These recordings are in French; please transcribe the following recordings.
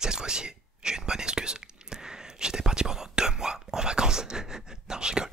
cette fois-ci, j'ai une bonne excuse. J'étais parti pendant 2 mois en vacances. Non, je rigole.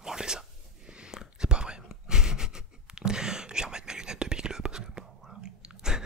On va enlever ça. C'est pas vrai. Je vais remettre mes lunettes de Big Le parce que bon, voilà.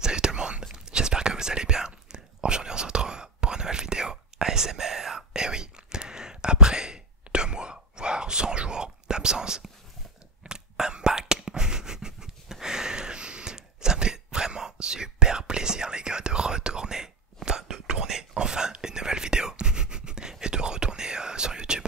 Salut tout le monde, j'espère que vous allez bien. Aujourd'hui on se retrouve pour une nouvelle vidéo ASMR. Et oui, après 2 mois, voire 100 jours d'absence, I'm back. Ça me fait vraiment super plaisir les gars de retourner, enfin de tourner enfin une nouvelle vidéo et de retourner sur YouTube.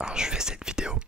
Alors je fais cette vidéo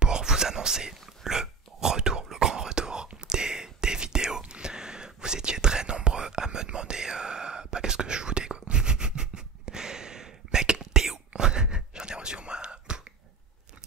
pour vous annoncer le retour, le grand retour des vidéos. Vous étiez très nombreux à me demander qu'est-ce que je foutais quoi. Mec, t'es où? J'en ai reçu au moins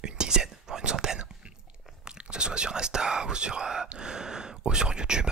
une dizaine, voire une centaine, que ce soit sur Insta ou sur YouTube.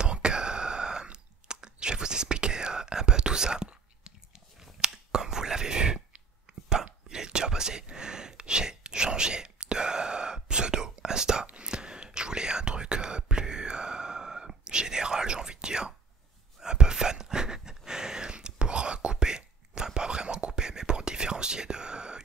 Donc je vais vous expliquer un peu tout ça. Comme vous l'avez vu, il est déjà passé, j'ai changé de pseudo Insta. Je voulais un truc plus général, j'ai envie de dire, un peu fun, pour couper, enfin pas vraiment couper, mais pour différencier de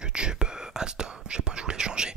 YouTube, Insta, je sais pas, je voulais changer.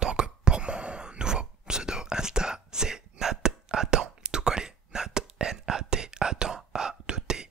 Donc pour mon nouveau pseudo Insta, c'est Nat Attends, tout collé, Nat N-A-T, Attends, A-2-T,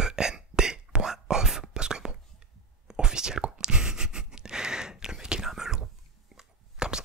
E-N-D.off, parce que bon, officiel quoi. Le mec il a un melon, comme ça.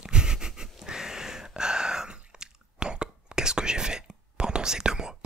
Donc, qu'est-ce que j'ai fait pendant ces 2 mois?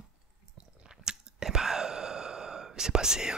Et il s'est passé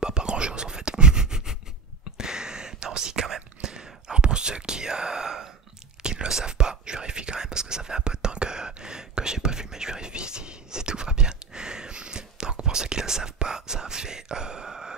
pas grand chose en fait. Non, si quand même. Alors pour ceux qui ne le savent pas, je vérifie quand même parce que ça fait un peu de temps que j'ai pas filmé, je vérifie si tout va bien. Donc pour ceux qui ne le savent pas, ça fait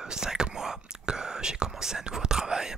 5 mois que j'ai commencé un nouveau travail.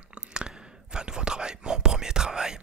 Enfin un nouveau travail, mon premier travail.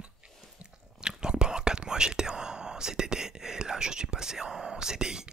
Donc pendant 4 mois j'étais en CDD et là je suis passé en CDI.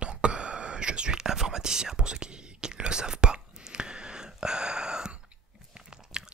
Donc je suis informaticien pour ceux qui ne le savent pas.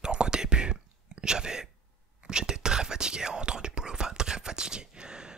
Donc au début j'étais très fatigué en rentrant du boulot, enfin très fatigué.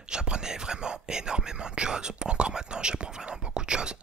J'apprenais vraiment énormément de choses. Encore maintenant j'apprends vraiment beaucoup de choses.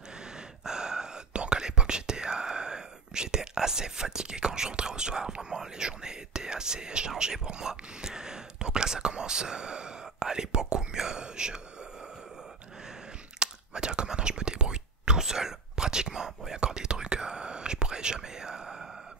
Donc à l'époque j'étais assez fatigué quand je rentrais au soir. Vraiment les journées étaient assez chargées pour moi. Donc là ça commence à aller beaucoup mieux. On va dire que maintenant je me débrouille tout seul pratiquement. Bon, il y a encore des trucs je pourrais jamais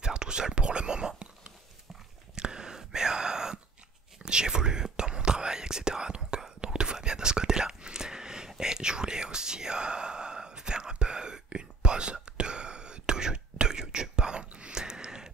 faire tout seul pour le moment. Mais j'évolue dans mon travail, etc. Donc tout va bien de ce côté-là. Et je voulais aussi faire un peu une pause de YouTube. Pardon.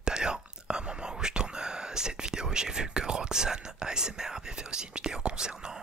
D'ailleurs, à un moment où je tourne cette vidéo, j'ai vu que Roxane ASMR avait fait aussi une vidéo concernant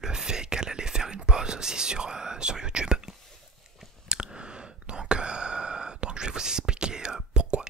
le fait qu'elle allait faire une pause aussi sur YouTube. Donc je vais vous expliquer pourquoi.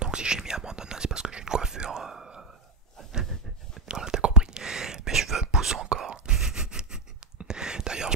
Donc si j'ai mis abandonné, c'est parce que j'ai une coiffure. Voilà, t'as compris. Mes cheveux poussent encore. D'ailleurs,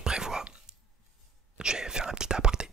je vais faire un petit aparté.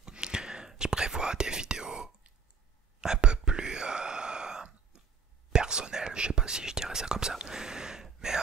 Je prévois des vidéos un peu plus personnelles. Je sais pas si je dirais ça comme ça. Mais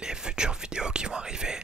les futures vidéos qui vont arriver,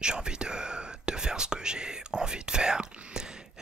j'ai envie de faire ce que j'ai envie de faire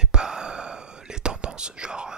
et pas les tendances. Genre,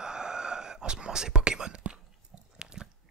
en ce moment c'est Pokémon.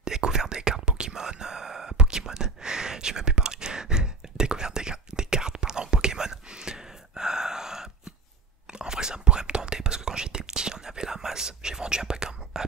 Découverte des cartes Pokémon. Pokémon. Je sais même plus parler. Découverte des cartes, pardon, Pokémon. En vrai, ça pourrait me tenter parce que quand j'étais petit, j'en avais la masse. J'ai vendu un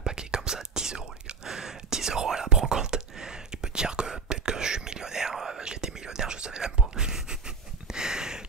paquet comme ça, 10 euros, les gars. 10 euros à la prends compte. Je peux te dire que peut-être que je suis millionnaire. J'étais millionnaire, je savais même pas.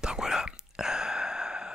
Donc voilà.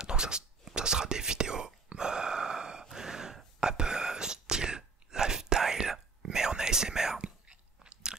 Donc ça sera des vidéos un peu style lifestyle, mais en ASMR.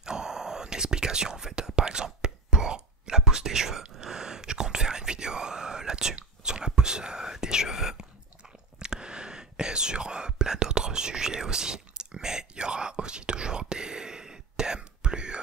En explication en fait. Par exemple, pour la pousse des cheveux, je compte faire une vidéo là-dessus, sur la pousse des cheveux. Et sur plein d'autres sujets aussi. Mais il y aura aussi toujours des thèmes plus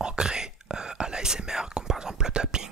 ancrés à l'ASMR, comme par exemple le tapping,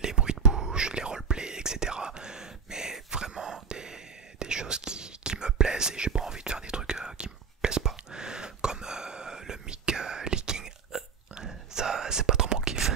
les bruits de bouche, les roleplays, etc. Mais vraiment des choses qui me plaisent et j'ai pas envie de faire des trucs qui me plaisent pas. Comme le mic leaking, ça c'est pas trop mon kiff.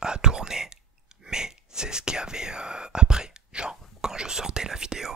à tourner, mais c'est ce qu'il y avait après. Genre, quand je sortais la vidéo,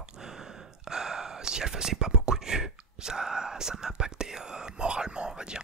si elle faisait pas beaucoup de vues, ça m'impactait moralement, on va dire.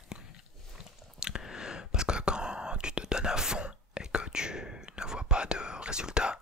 Parce que quand tu te donnes à fond et que tu ne vois pas de résultat,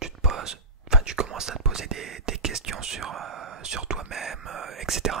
tu te poses, enfin tu commences à te poser des questions sur toi-même, etc.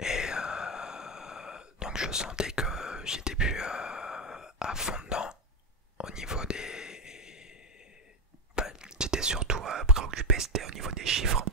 Et donc je sentais que j'étais plus à fond dedans au niveau des... Enfin, j'étais surtout préoccupé, c'était au niveau des chiffres.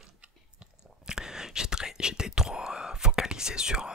J'étais trop focalisé sur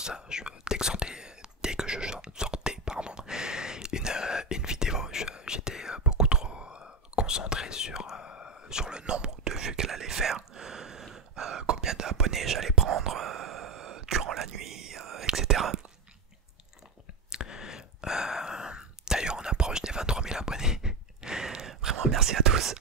ça. Dès que je sortais pardon, une vidéo, j'étais beaucoup trop concentré sur le nombre de vues qu'elle allait faire, combien d'abonnés j'allais prendre durant la nuit, etc. D'ailleurs, on approche des 23 000 abonnés. Vraiment, merci à tous.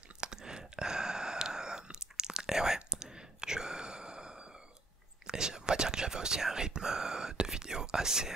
Et ouais, je... on va dire que j'avais aussi un rythme de vidéo assez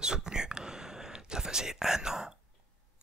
soutenu. Ça faisait 1 an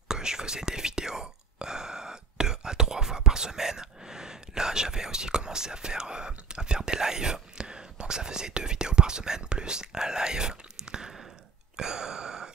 que je faisais des vidéos 2 à 3 fois par semaine. Là, j'avais aussi commencé à faire des lives. Donc ça faisait 2 vidéos par semaine plus un live.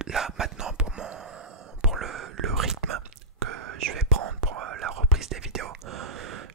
Là, maintenant, pour le rythme que je vais prendre pour la reprise des vidéos,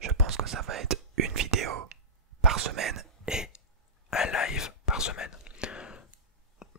je pense que ça va être une vidéo par semaine et un live par semaine.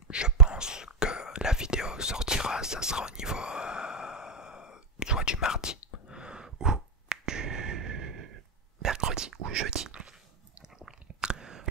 Je pense que la vidéo sortira, ça sera au niveau soit du mardi ou du mercredi ou jeudi.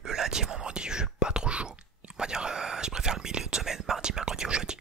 Le lundi et vendredi, je suis pas trop chaud. On va dire, je préfère le milieu de semaine, mardi, mercredi ou jeudi.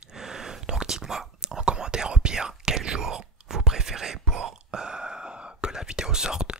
Donc dites-moi en commentaire au pire quel jour vous préférez pour que la vidéo sorte.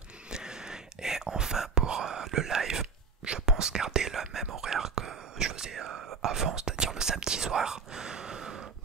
Et enfin pour le live, je pense garder le même horaire que je faisais avant, c'est-à-dire le samedi soir.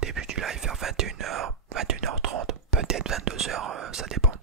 Début du live vers 21h, 21h30, peut-être 22h, ça dépend.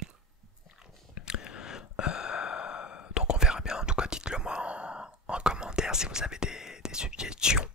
Donc on verra bien, en tout cas dites-le moi en commentaire si vous avez des suggestions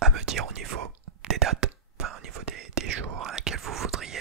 à me dire au niveau des dates, enfin au niveau des jours à laquelle vous voudriez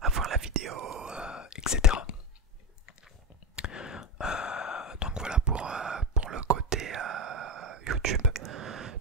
avoir la vidéo, etc. Donc voilà pour le côté YouTube.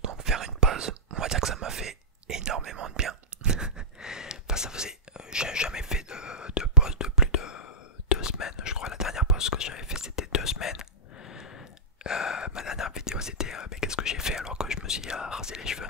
Donc faire une pause, on va dire que ça m'a fait énormément de bien. Enfin ça faisait, j'ai jamais fait de pause de plus de 2 semaines. Je crois la dernière pause que j'avais fait c'était 2 semaines. Ma dernière vidéo c'était mais qu'est-ce que j'ai fait alors que je me suis rasé les cheveux.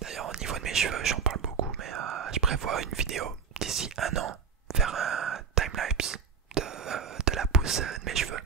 D'ailleurs au niveau de mes cheveux j'en parle beaucoup, mais je prévois une vidéo d'ici 1 an, faire un timelapse de la pousse de mes cheveux.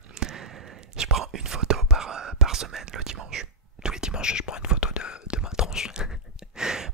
Je prends une photo par semaine le dimanche. Tous les dimanches je prends une photo de ma tronche.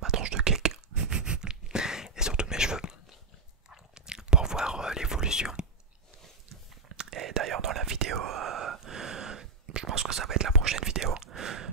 Ma tronche de cake. Et surtout de mes cheveux. Pour voir l'évolution. Et d'ailleurs dans la vidéo, je pense que ça va être la prochaine vidéo,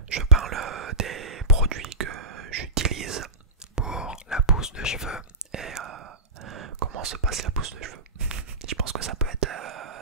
je parle des produits que j'utilise pour la pousse de cheveux et comment se passe la pousse de cheveux. Je pense que ça peut être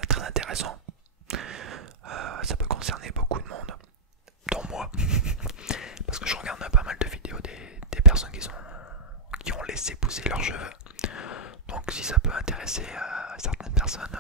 très intéressant. Ça peut concerner beaucoup de monde, dont moi, parce que je regarde pas mal de vidéos des personnes qui ont laissé pousser leurs cheveux. Donc si ça peut intéresser certaines personnes,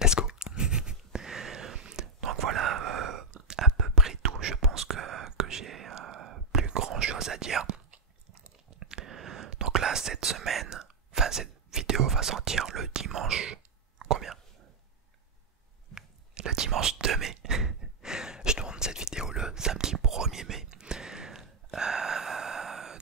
let's go. Donc voilà à peu près tout. Je pense que j'ai plus grand chose à dire. Donc là cette semaine, enfin cette vidéo va sortir le dimanche. Combien? Le dimanche 2 mai. Je tourne cette vidéo le samedi 1er mai.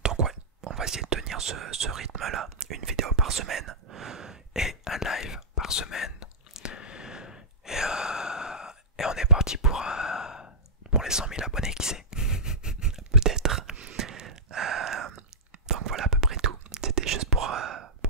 Donc ouais, on va essayer de tenir ce rythme là. Une vidéo par semaine et un live par semaine. Et on est parti pour les 100 000 abonnés, qui sait. Peut-être. Donc voilà à peu près tout. C'était juste pour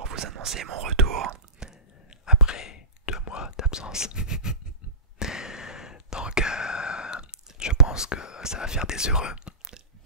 vous annoncer mon retour après 2 mois d'absence. Donc je pense que ça va faire des heureux.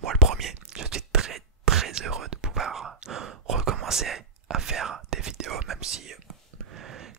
Moi le premier, je suis très très heureux de pouvoir recommencer à faire des vidéos, même si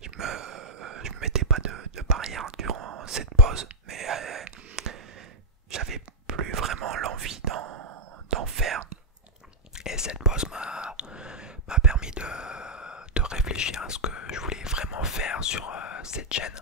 je me mettais pas de barrière durant cette pause, mais j'avais cette pause m'a permis de réfléchir à ce que je voulais vraiment faire sur cette chaîne.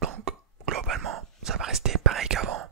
Donc globalement ça va rester pareil qu'avant,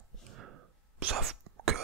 sauf que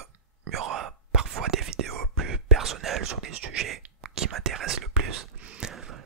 il y aura parfois des vidéos plus personnelles sur des sujets qui m'intéressent le plus.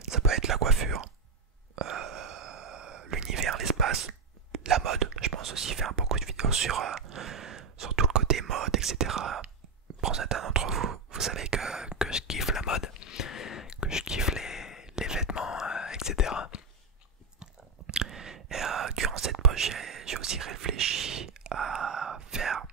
Ça peut être la coiffure, l'univers, l'espace, la mode. Je pense aussi faire beaucoup de vidéos sur tout le côté mode, etc. Pour certains d'entre vous, vous savez que je kiffe la mode, que je kiffe les vêtements, etc. Et durant cette pause, j'ai aussi réfléchi à faire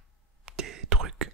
des trucs.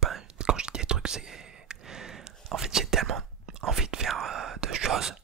Ben, quand je dis des trucs, c'est... En fait, j'ai tellement envie de faire de choses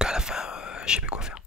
qu'à la fin, je sais plus quoi faire.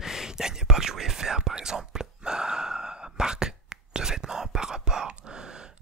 Il y a une époque, je voulais faire, par exemple, ma marque de vêtements par rapport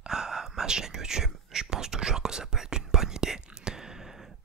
à ma chaîne YouTube. Je pense toujours que ça peut être une bonne idée.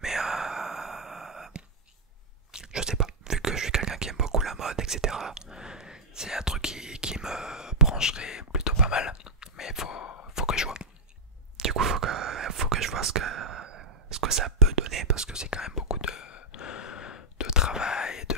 Mais je sais pas, vu que je suis quelqu'un qui aime beaucoup la mode, etc. C'est un truc qui me brancherait plutôt pas mal. Mais faut que je vois. Du coup, faut que je vois ce que ça peut donner, parce que c'est quand même beaucoup de travail, de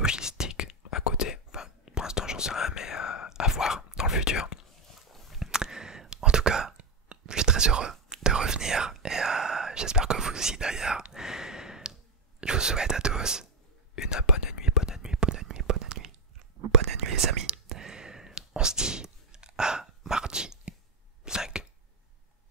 logistique à côté. Enfin, pour l'instant, j'en sais rien, mais à voir dans le futur. En tout cas, je suis très heureux de revenir et j'espère que vous aussi d'ailleurs. Je vous souhaite à tous une bonne nuit, bonne nuit, bonne nuit, bonne nuit. Bonne nuit les amis. On se dit à mardi 5,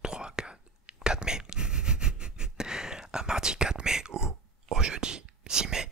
3, 4 mai. À mardi 4 mai ou au jeudi 6 mai.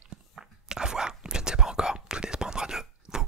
À voir, je ne sais pas encore, tout dépendra de vous.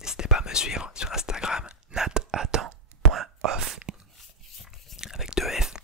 N'hésitez pas à me suivre sur Instagram, natatan.off avec 2 F.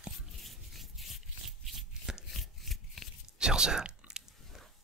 Sur ce,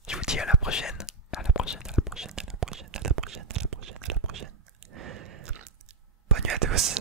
je vous dis à la prochaine. À la prochaine, à la prochaine, à la prochaine, à la prochaine, à la prochaine, à la prochaine. Bonne nuit à tous.